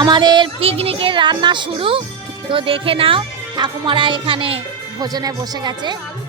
আমাদের পিকনিকের রান্না শুরু তো দেখে নাও। ঠাকুমারা এখানে ভোজনে বসে গেছে,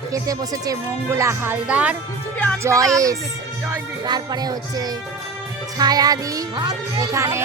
খেতে বসেছে মঙ্গলা হালদার, জয়েস, তারপরে হচ্ছে ছায়াদি, এখানে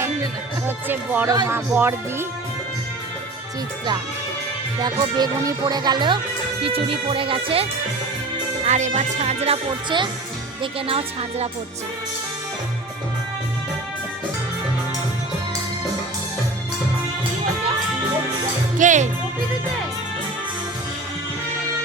হচ্ছে বড় মা বড়দি, চিত্রা। দেখো বেগুনি পড়ে গেল, খিচুড়ি পড়ে গেছে, আর এবার ছাঁচড়া পড়ছে। দেখে নাও ছাঁচড়া পড়ছে। কে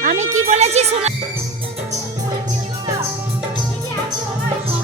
আমি কি বলেছি শোনো।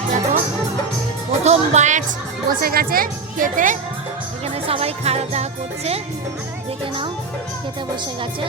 দেখো প্রথম ব্যাচ বসে গেছে খেতে, এখানে সবাই খাওয়া দাওয়া করছে। দেখে নাও খেতে বসে গেছে,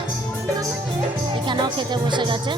এখানেও খেতে বসে গেছে।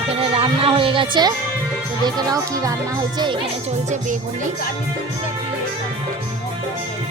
এখানে রান্না হয়ে গেছে, তো দেখে নাও কি রান্না হয়েছে। এখানে চলছে বেগুনি।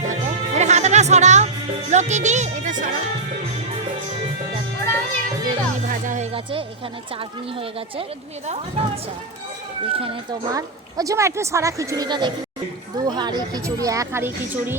দেখো এটা হাতাটা সরাও, লক্ষ্মীদি এটা সরাও। বেগুনি ভাজা হয়ে গেছে, এখানে চাটনি হয়ে গেছে। আচ্ছা এখানে তোমার ওই জন্য একটু সরা খিচুড়িটা দেখি। 2 হাঁড়ি খিচুড়ি, 1 হাঁড়ি খিচুড়ি,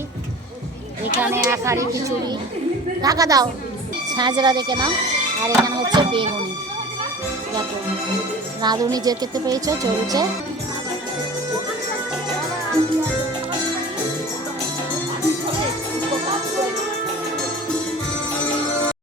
এখানে 1 হাঁড়ি খিচুড়ি। ঢাকা দাও। ছাঁচড়া দেখে নাও। আর এখানে হচ্ছে বেগুনি। দেখো রাঁধুনি যে খেতে পেয়েছো চলছে।